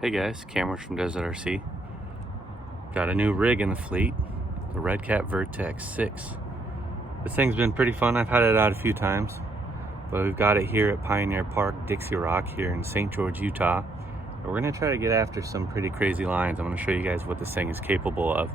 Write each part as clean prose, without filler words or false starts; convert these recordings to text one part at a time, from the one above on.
Hey guys, Cameron from Desert RC. Got a new rig in the fleet, the Redcat Vertex 6. This thing's been pretty fun. I've had it out a few times, but we've got it here at Pioneer Park, Dixie Rock here in St. George, Utah. And we're gonna try to get after some pretty crazy lines. I'm gonna show you guys what this thing is capable of.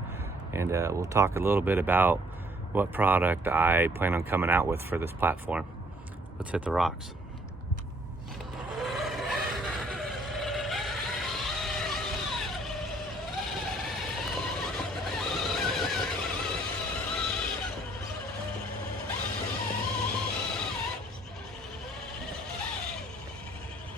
And we'll talk a little bit about what product I plan on coming out with for this platform. Let's hit the rocks.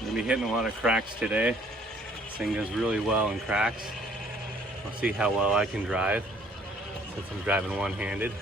I'm gonna be hitting a lot of cracks today. This thing does really well in cracks. I'll see how well I can drive since I'm driving one-handed.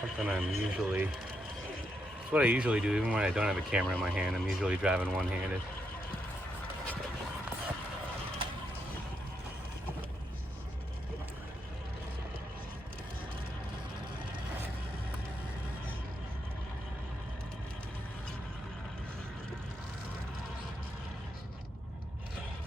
It's what I usually do even when I don't have a camera in my hand. I'm usually driving one-handed.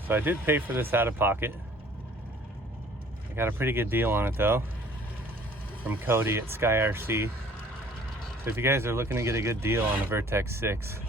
So I did pay for this out of pocket. I got a pretty good deal on it though, from Coyote at Sky RC. So if you guys are looking to get a good deal on the Vertex 6,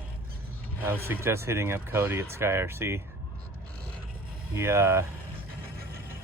I would suggest hitting up Coyote at Sky RC. If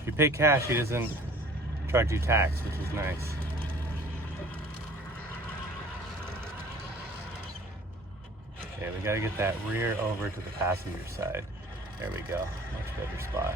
you pay cash, he doesn't charge you tax, which is nice. Okay, we gotta get that rear over to the passenger side. There we go, much better spot.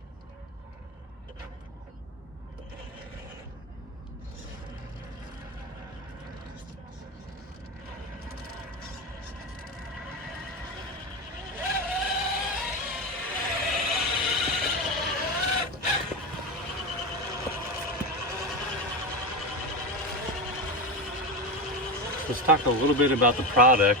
Let's talk a little bit about the product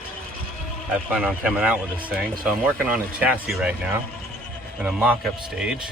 I plan on coming out with this thing. So I'm working on a chassis right now in a mock-up stage.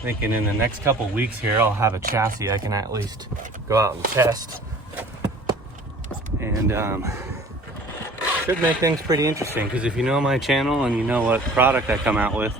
Thinking in the next couple weeks here I'll have a chassis I can at least go out and test. And should make things pretty interesting, because if you know my channel and you know what product I come out with,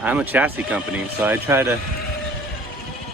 I'm a chassis company, so I try to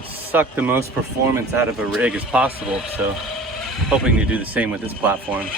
suck the most performance out of a rig as possible. So hoping to do the same with this platform.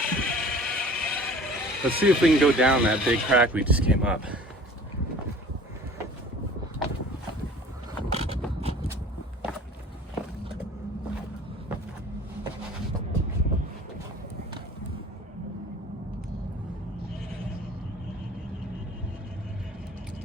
Let's see if we can go down that big crack we just came up.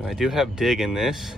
I do have dig in this.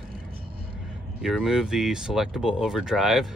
You remove the selectable overdrive,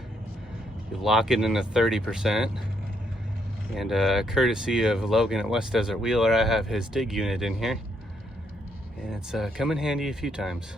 you lock it in a 30%. And courtesy of Logan at West Desert Wheeler, I have his dig unit in here. And it's come in handy a few times.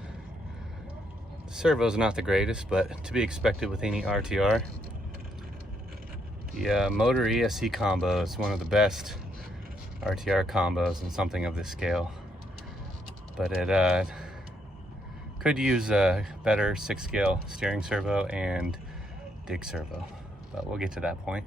The servo's not the greatest, but to be expected with any RTR. The motor ESC combo is one of the best RTR combos in something of this scale. But it could use a better 6-scale steering servo and dig servo. But we'll get to that point.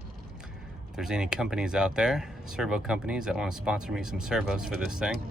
If there's any companies out there, servo companies, that want to sponsor me some servos for this thing,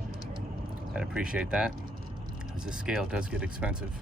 I'd appreciate that, as this scale does get expensive.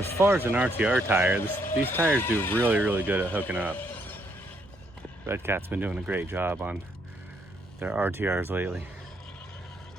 As far as an RTR tire, these tires do really, really good at hooking up. Redcat's been doing a great job on their RTRs lately.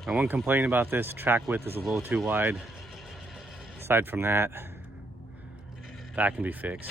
My one complaint about this, track width is a little too wide. Aside from that can be fixed.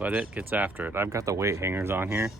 But it gets after it. I've got the weight hangers on here.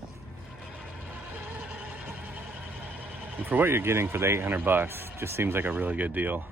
And for what you're getting for the 800 bucks, just seems like a really good deal.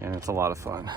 And it's a lot of fun.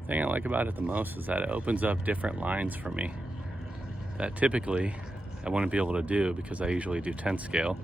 The thing I like about it the most is that it opens up different lines for me that typically I wouldn't be able to do because I usually do 10 scale.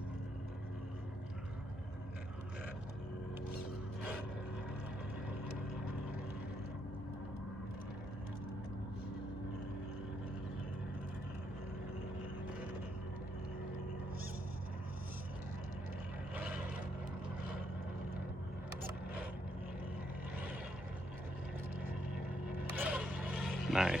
Nice.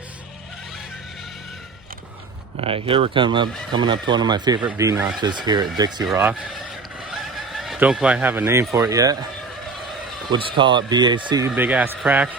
All right, here we're coming up to one of my favorite V-notches here at Dixie Rock. Don't quite have a name for it yet. We'll just call it BAC, Big Ass Crack.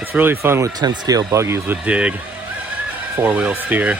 It's really fun with 10 scale buggies with dig, 4-wheel steer.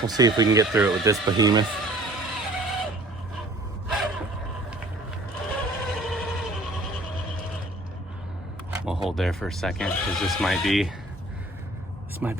We'll see if we can get through it with this behemoth. We'll hold there for a second because this might be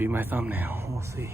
my thumbnail. We'll see.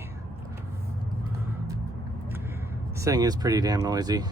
This thing is pretty damn noisy.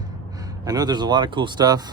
I know there's a lot of cool stuff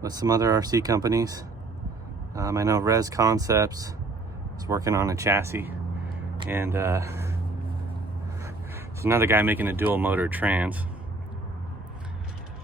with some other RC companies. I know Res Concepts is working on a chassis, and there's another guy making a dual motor trans.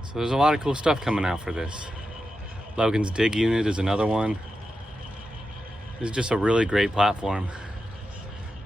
So there's a lot of cool stuff coming out for this. Logan's Dig Unit is another one. It's just a really great platform.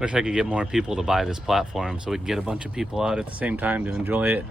Wish I could get more people to buy this platform so we can get a bunch of people out at the same time to enjoy it,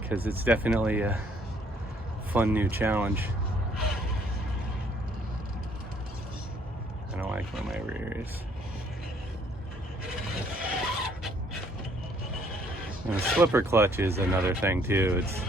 because it's definitely a fun new challenge. I don't like where my rear is. And the slipper clutch is another thing too. It's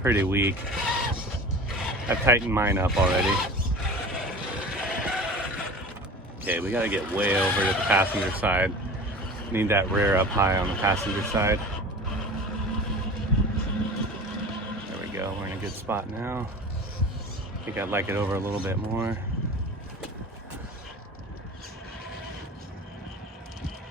pretty weak. I've tightened mine up already. Okay, we gotta get way over to the passenger side. Need that rear up high on the passenger side. There we go, we're in a good spot now. I think I'd like it over a little bit more.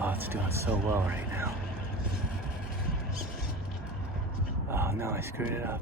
Oh, it's doing so well right now. Oh no, I screwed it up.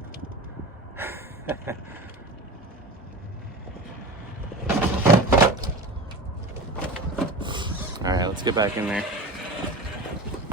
Alright, let's get back in there.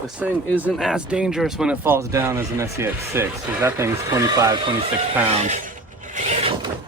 This thing isn't as dangerous when it falls down as an SCX6, because that thing's 25, 26 pounds.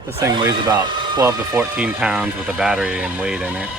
This thing weighs about 12 to 14 pounds with a battery and weight in it.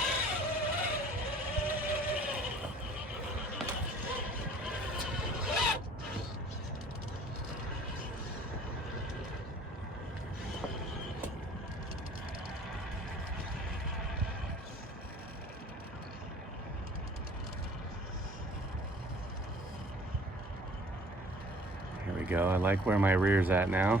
Here we go. I like where my rear's at now.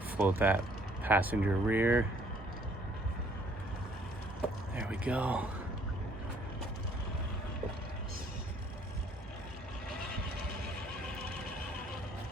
Float that passenger rear. There we go.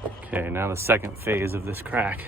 Okay, now the second phase of this crack.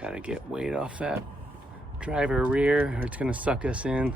Gotta get weight off that driver rear, or it's gonna suck us in.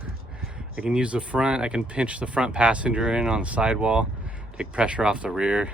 I can use the front, I can pinch the front passenger in on the sidewall, take pressure off the rear.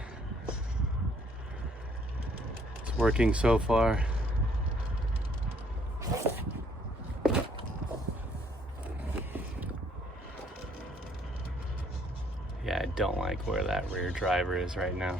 It's working so far. Yeah, I don't like where that rear driver is right now.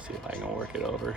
See if I can work it over.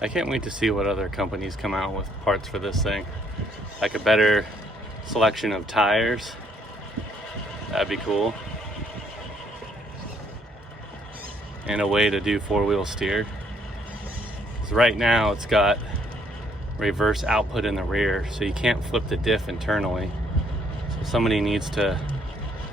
I can't wait to see what other companies come out with parts for this thing. Like a better selection of tires. That'd be cool. And a way to do four-wheel steer. Because right now it's got reverse output in the rear, so you can't flip the diff internally. So somebody needs to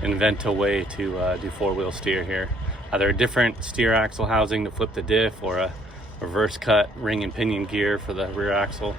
invent a way to do four-wheel steer here. Either a different steer axle housing to flip the diff, or a reverse cut ring and pinion gear for the rear axle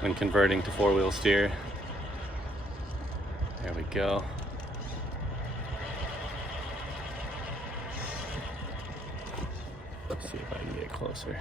when converting to four-wheel steer. There we go. Let's see if I can get closer.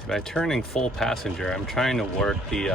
See, by turning full passenger, I'm trying to work the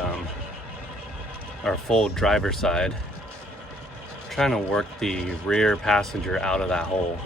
our full driver side. Trying to work the rear passenger out of that hole.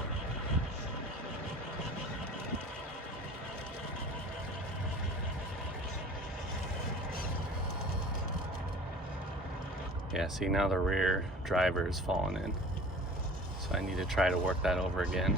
Yeah, see, now the rear driver is falling in. So I need to try to work that over again.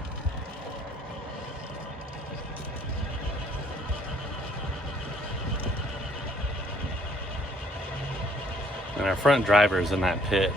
And our front driver is in that pit.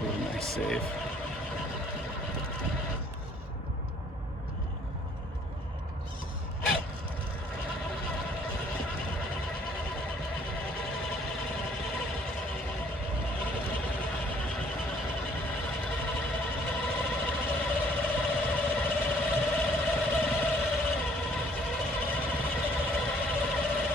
Ooh, nice save.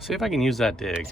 See if I can use that dig.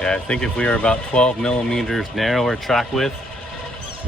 Yeah, I think if we were about 12 millimeters narrower track width,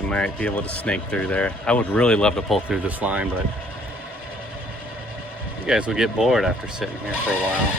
we might be able to snake through there. I would really love to pull through this line, but you guys will get bored after sitting here for a while.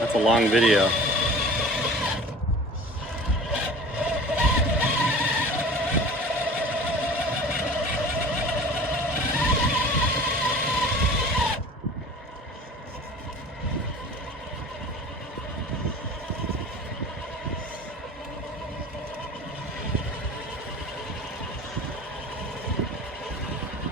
That's a long video.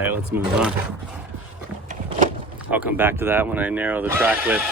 right, let's move on. I'll come back to that when I narrow the track width.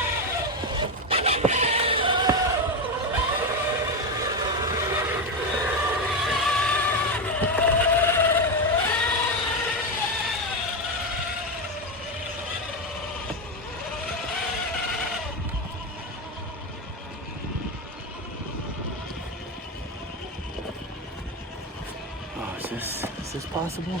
Oh, is this possible?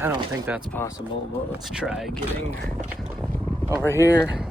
I don't think that's possible, but let's try getting over here.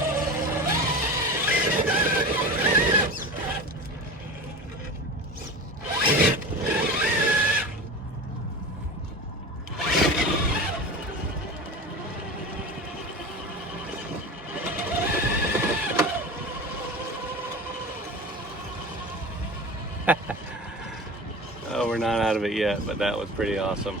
Oh, we're not out of it yet, but that was pretty awesome.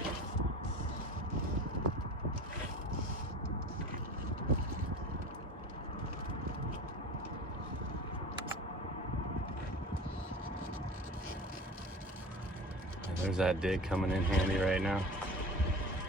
There's that dig coming in handy right now.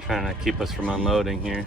Trying to keep us from unloading here.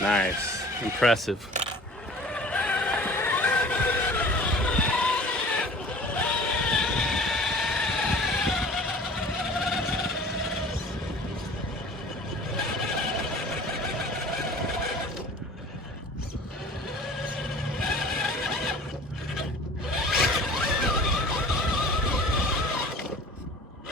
Nice, impressive.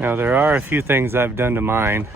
Now there are a few things I've done to mine.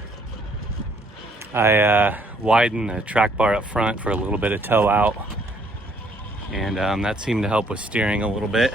I widened the track bar up front for a little bit of toe out, and that seemed to help with steering a little bit.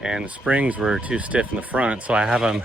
And the springs were too stiff in the front, so I have them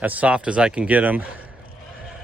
as soft as I can get them.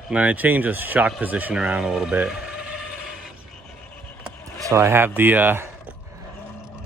And then I changed the shock position around a little bit. So I have the I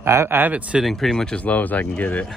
have it sitting pretty much as low as I can get it,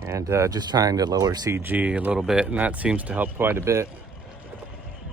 and just trying to lower CG a little bit, and that seems to help quite a bit.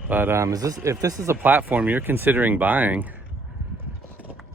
But if this is a platform you're considering buying,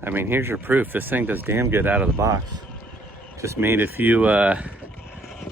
I mean, here's your proof. This thing does damn good out of the box. Just made a few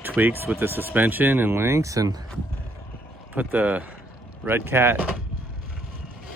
tweaks with the suspension and links, and put the Redcat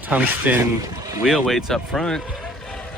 tungsten wheel weights up front,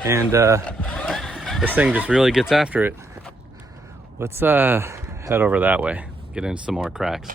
and this thing just really gets after it. Let's head over that way, get into some more cracks.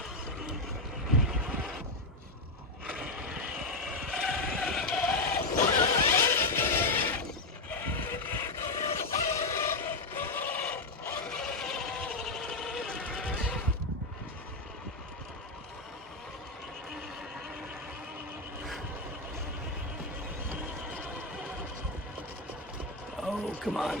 Oh, come on.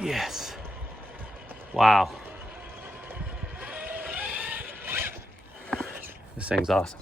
Yes. Wow. This thing's awesome.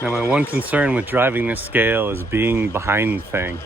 Now, my one concern with driving this scale is being behind the thing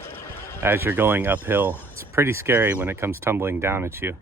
as you're going uphill. It's pretty scary when it comes tumbling down at you.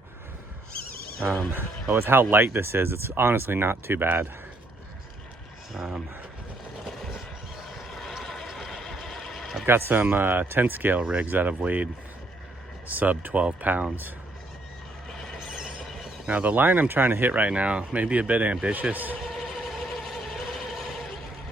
But with how light this is, it's honestly not too bad. I've got some 10 scale rigs that have weighed sub 12 pounds. Now, the line I'm trying to hit right now may be a bit ambitious.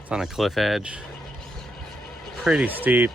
It's on a cliff edge, pretty steep.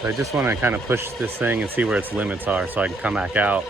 So I just want to kind of push this thing and see where its limits are, so I can come back out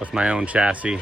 with my own chassis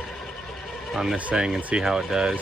on this thing and see how it does.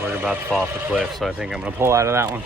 We're about to fall off the cliff, so I think I'm going to pull out of that one.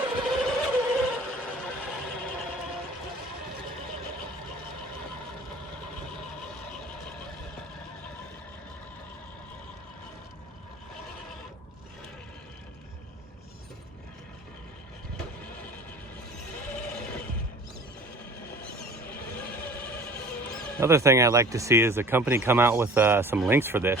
Another thing I'd like to see is the company come out with some links for this.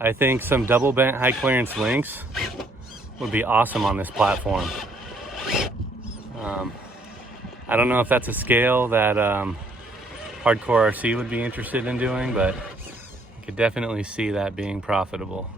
I think some double bent high clearance links would be awesome on this platform. I don't know if that's a scale that Hardcore RC would be interested in doing, but I could definitely see that being profitable.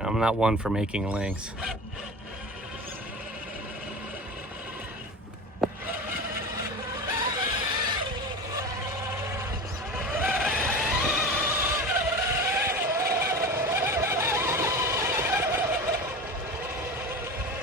I'm not one for making links.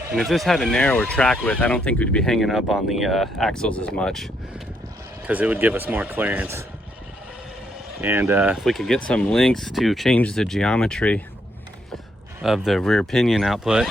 And if this had a narrower track width, I don't think we'd be hanging up on the axles as much, because it would give us more clearance. And if we could get some links to change the geometry of the rear pinion output,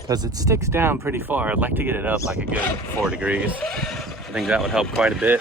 because it sticks down pretty far, I'd like to get it up like a good 4 degrees. I think that would help quite a bit.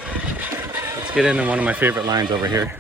Let's get into one of my favorite lines over here.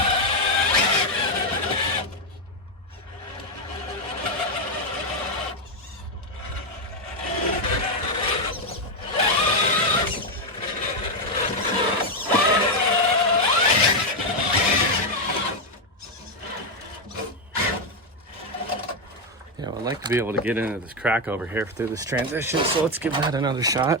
like to be able to get into this crack over here through this transition, so let's give that another shot.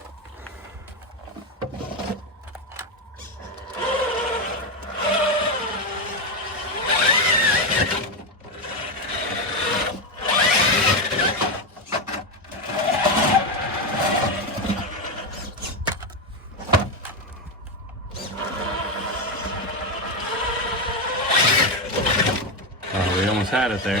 We almost had it there.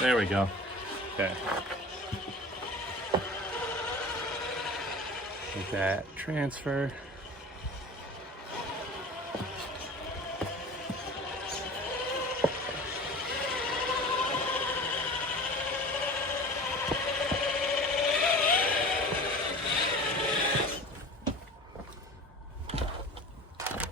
There we go. Okay. Get that transfer.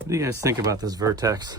What do you guys think about this Vertex?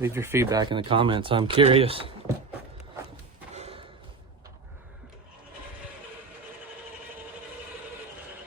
Leave your feedback in the comments. I'm curious.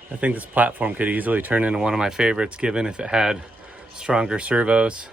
I think this platform could easily turn into one of my favorites, given if it had stronger servos,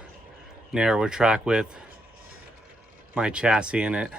narrower track width, my chassis in it,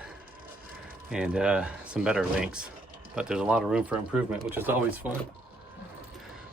and some better links. But there's a lot of room for improvement, which is always fun.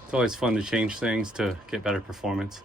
It's always fun to change things to get better performance.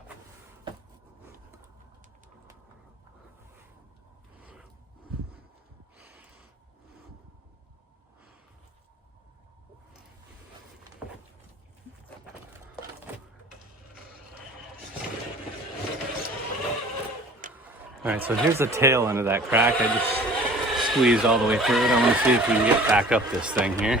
All right, so here's the tail end of that crack. I just squeezed all the way through it. I want to see if we can get back up this thing here.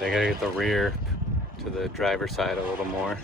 I gotta get the rear to the driver's side a little more.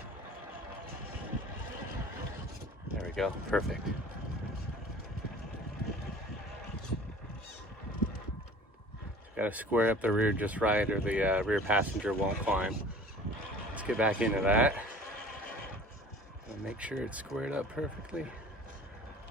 There we go, perfect. Gotta square up the rear just right, or the rear passenger won't climb. Let's get back into that and make sure it's squared up perfectly.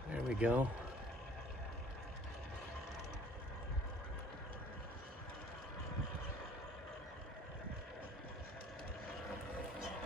There we go.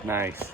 Nice.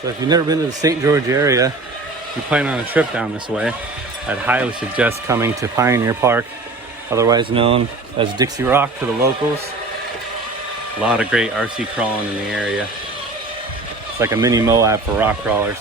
So if you've never been to the St. George area, you plan on a trip down this way, I'd highly suggest coming to Pioneer Park, otherwise known as Dixie Rock to the locals. A lot of great RC crawling in the area. It's like a mini Moab for rock crawlers.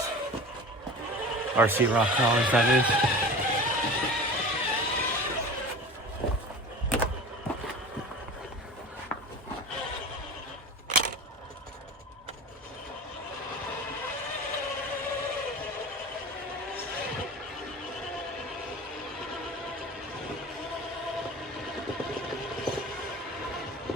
RC rock crawlers, that is.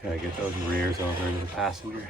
Gotta get those rears over into the passenger.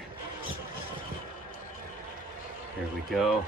Here we go.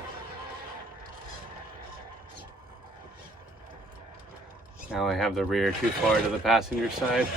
Now I have the rear too far to the passenger side.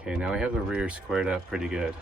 Okay, now we have the rear squared up pretty good.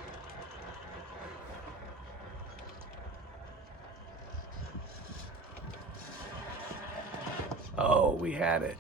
Oh, we had it.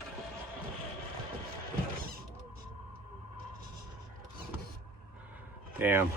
Damn.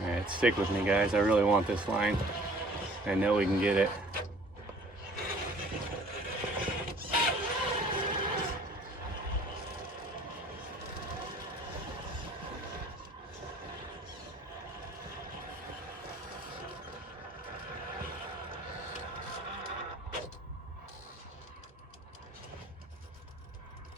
All right, stick with me, guys. I really want this line. I know we can get it.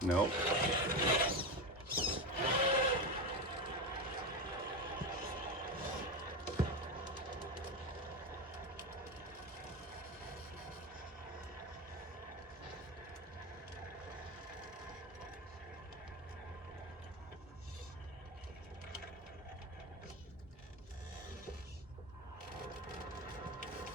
Nope.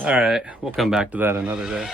All right, we'll come back to that another day.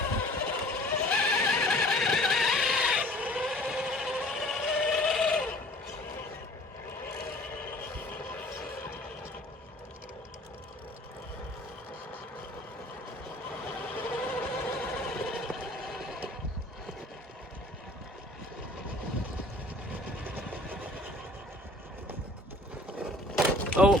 Oh.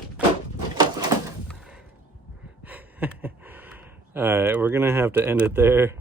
Alright, we're gonna have to end it there.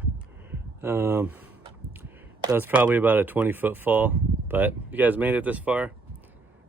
That's probably about a 20-foot fall, but if you guys made it this far,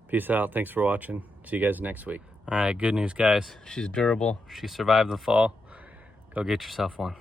peace out. Thanks for watching. See you guys next week. Alright, good news, guys. She's durable. She survived the fall. Go get yourself one.